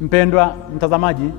Mpendwa mtazamaji,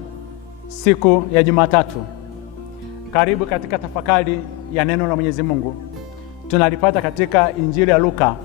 siku ya Jumatatu, karibu katika tafakari ya neno la Mwenyezi Mungu. Tunalipata katika Injili ya Luka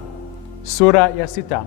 sura ya 6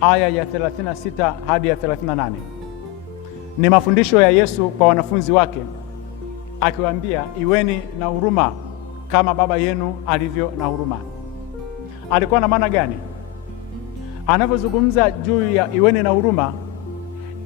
aya ya 36 hadi ya 38. Ni mafundisho ya Yesu kwa wanafunzi wake, akiwaambia, iweni na huruma kama Baba yenu alivyo na huruma. Alikuwa na maana gani anavyozungumza juu ya iweni na huruma?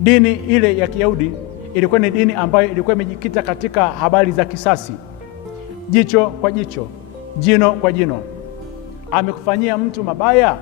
Dini ile ya Kiyahudi ilikuwa ni dini ambayo ilikuwa imejikita katika habari za kisasi, jicho kwa jicho, jino kwa jino. Amekufanyia mtu mabaya,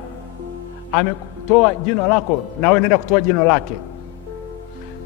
ametoa jino lako, na wewe nenda kutoa jino lake.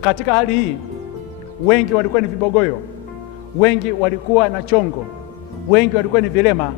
Katika hali hii, wengi walikuwa ni vibogoyo, wengi walikuwa na chongo, wengi walikuwa ni vilema.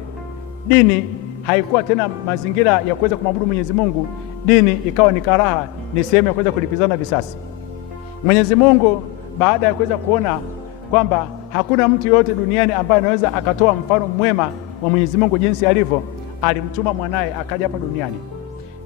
Dini haikuwa tena mazingira ya kuweza kumwabudu Mwenyezi Mungu. Dini ikawa ni karaha, ni sehemu ya kuweza kulipizana visasi. Mwenyezi Mungu, baada ya kuweza kuona kwamba hakuna mtu yote duniani ambaye anaweza akatoa mfano mwema wa Mwenyezi Mungu jinsi alivyo, alimtuma mwanaye akaja hapa duniani.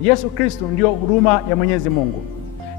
Yesu Kristo ndio huruma ya Mwenyezi Mungu.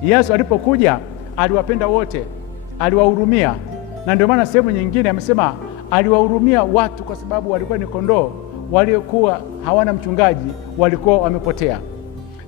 Yesu alipokuja aliwapenda wote, aliwahurumia, na ndio maana sehemu nyingine amesema aliwahurumia watu kwa sababu walikuwa ni kondoo waliokuwa hawana mchungaji, walikuwa wamepotea.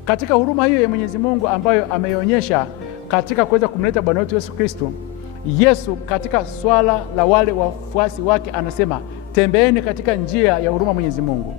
Katika huruma hiyo ya Mwenyezi Mungu ambayo ameionyesha katika kuweza kumleta Bwana wetu Yesu Kristo, Yesu katika swala la wale wafuasi wake anasema, tembeeni katika njia ya huruma Mwenyezi Mungu,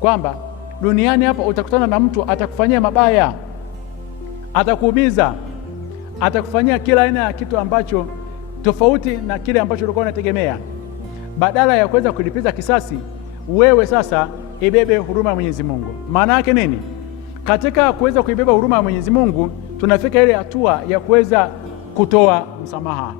kwamba duniani hapa utakutana na mtu atakufanyia mabaya, atakuumiza, atakufanyia kila aina ya kitu ambacho tofauti na kile ambacho ulikuwa unategemea. Badala ya kuweza kulipiza kisasi, wewe sasa ibebe huruma ya Mwenyezi Mungu. Maana yake nini? Katika kuweza kuibeba huruma ya Mwenyezi Mungu, tunafika ile hatua ya kuweza kutoa msamaha.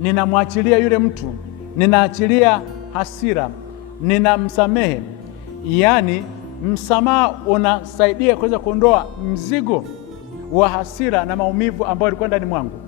Ninamwachilia yule mtu, ninaachilia hasira, ninamsamehe. Yaani msamaha unasaidia kuweza kuondoa mzigo wa hasira na maumivu ambayo yalikuwa ndani mwangu.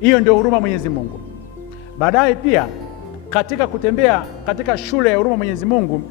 Hiyo ndio huruma Mwenyezi Mungu. Baadaye pia katika kutembea katika shule ya huruma Mwenyezi Mungu,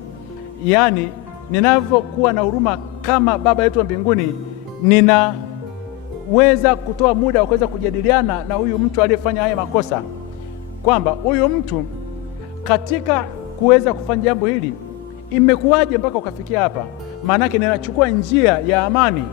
yaani ninavyokuwa na huruma kama Baba yetu wa mbinguni, ninaweza kutoa muda wa kuweza kujadiliana na huyu mtu aliyefanya haya makosa, kwamba huyu mtu katika kuweza kufanya jambo hili imekuwaje mpaka ukafikia hapa. Maanake ninachukua njia ya amani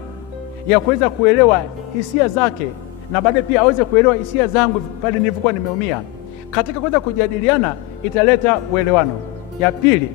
ya kuweza kuelewa hisia zake, na baadaye pia aweze kuelewa hisia zangu pale nilivyokuwa nimeumia. Katika kuweza kujadiliana italeta uelewano. Ya pili,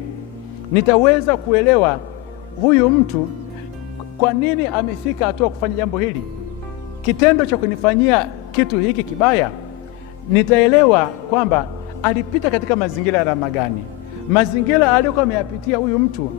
nitaweza kuelewa huyu mtu kwa nini amefika hatua kufanya jambo hili, kitendo cha kunifanyia kitu hiki kibaya. Nitaelewa kwamba alipita katika mazingira ya namna gani, mazingira aliyokuwa ameyapitia huyu mtu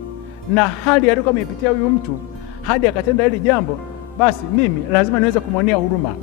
na hali aliyokuwa ameyapitia huyu mtu hadi akatenda hili jambo. Basi mimi lazima niweze kumwonea huruma.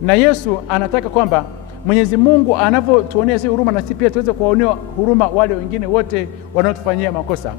Na Yesu anataka kwamba Mwenyezi Mungu anavyotuonea sisi huruma, na sisi pia tuweze kuwaonea huruma wale wengine wote wanaotufanyia makosa,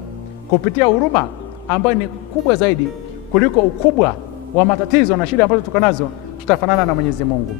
kupitia huruma ambayo ni kubwa zaidi kuliko ukubwa wa matatizo na shida ambazo tuko nazo. Tutafanana na Mwenyezi Mungu.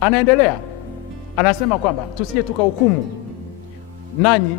Anaendelea, anasema kwamba tusije tukahukumu, nanyi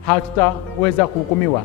hatutaweza kuhukumiwa.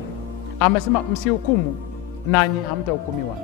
Amesema msihukumu, nanyi hamtahukumiwa.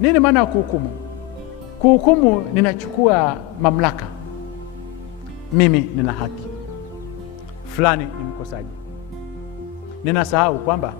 Nini maana ya kuhukumu? Kuhukumu, ninachukua mamlaka. Mimi nina haki, fulani ni mkosaji. Ninasahau kwamba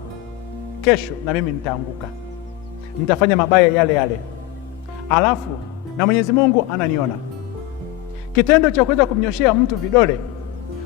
kesho na mimi nitaanguka, nitafanya mabaya yale yale, alafu na Mwenyezi Mungu ananiona. Kitendo cha kuweza kumnyoshea mtu vidole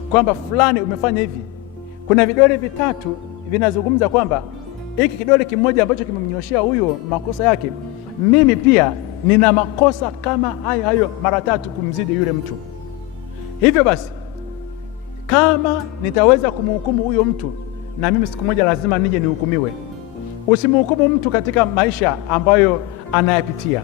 kwamba fulani umefanya hivi, kuna vidole vitatu vinazungumza kwamba hiki kidole kimoja ambacho kimemnyoshea huyo makosa yake, mimi pia nina makosa kama hayo mara tatu kumzidi yule mtu. Hivyo basi, kama nitaweza kumhukumu huyo mtu, na mimi siku moja lazima nije nihukumiwe. Usimhukumu mtu katika maisha ambayo anayapitia,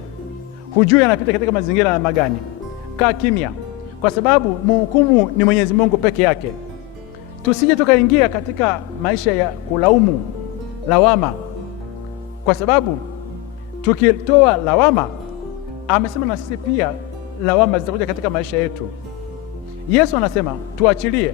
hujui anapita katika mazingira na magani. Kaa kimya, kwa sababu mhukumu ni Mwenyezi Mungu peke yake. Tusije tukaingia katika maisha ya kulaumu, lawama, kwa sababu tukitoa lawama, amesema na sisi pia lawama zitakuja katika maisha yetu. Yesu anasema tuachilie,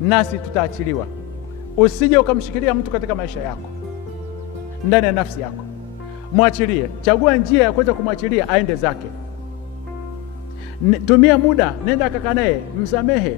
nasi tutaachiliwa. Usije ukamshikilia mtu katika maisha yako, ndani ya nafsi yako. Mwachilie, chagua njia ya kuweza kumwachilia aende zake. Tumia muda, nenda kaka naye, msamehe,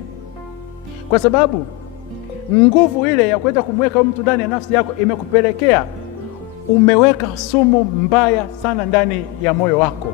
kwa sababu nguvu ile ya kuweza kumweka mtu ndani ya nafsi yako imekupelekea umeweka sumu mbaya sana ndani ya moyo wako.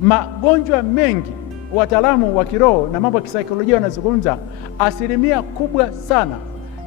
Magonjwa mengi, wataalamu wa kiroho na mambo ya kisaikolojia wanazungumza, asilimia kubwa sana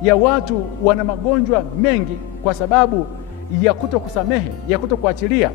ya watu wana magonjwa mengi kwa sababu ya kutokusamehe, ya kutokuachilia.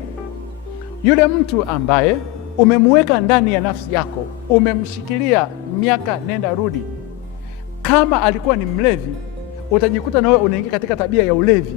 Yule mtu ambaye umemweka ndani ya nafsi yako, umemshikilia miaka nenda rudi, kama alikuwa ni mlevi, utajikuta na wewe unaingia katika tabia ya ulevi,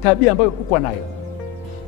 tabia ambayo hukuwa nayo.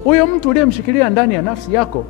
Huyo mtu uliyemshikilia ndani ya nafsi yako,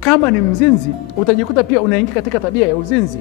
kama ni mzinzi, utajikuta pia unaingia katika tabia ya uzinzi.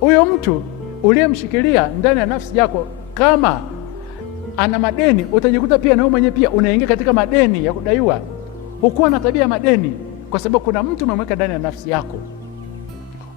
Huyo mtu uliyemshikilia ndani ya nafsi yako, kama ana madeni, utajikuta pia na wewe mwenyewe pia unaingia katika madeni ya kudaiwa. Hukuwa na tabia ya madeni kwa sababu kuna mtu umemweka ndani ya nafsi yako.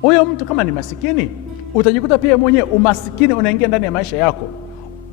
Huyo mtu kama ni masikini, utajikuta pia mwenyewe umasikini unaingia ndani ya maisha yako.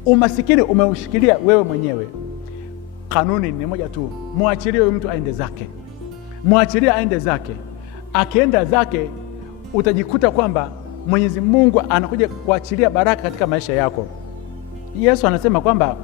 Umasikini umeushikilia wewe mwenyewe. Kanuni ni moja tu, muachilie huyo mtu aende zake. Muachilie aende zake. Akienda zake, utajikuta kwamba Mwenyezi Mungu anakuja kuachilia baraka katika maisha yako. Yesu anasema kwamba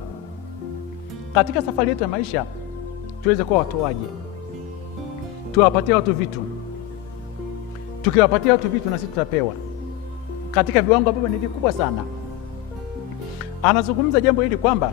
katika safari yetu ya maisha tuweze kuwa watoaji, tuwapatie watu vitu. Tukiwapatia watu vitu, na sisi tutapewa katika viwango ambavyo ni vikubwa sana. Anazungumza jambo hili kwamba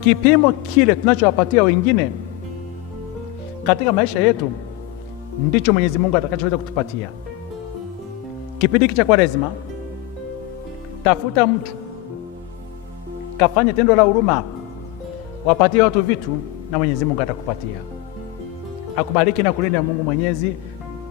kipimo kile tunachowapatia wengine katika maisha yetu ndicho Mwenyezi Mungu atakachoweza kutupatia. Kipindi hiki cha Kwaresima, tafuta mtu, kafanye tendo la huruma, wapatie watu vitu, na Mwenyezi Mungu atakupatia. Akubariki na kulinda Mungu Mwenyezi,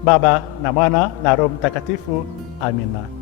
Baba na Mwana na Roho Mtakatifu. Amina.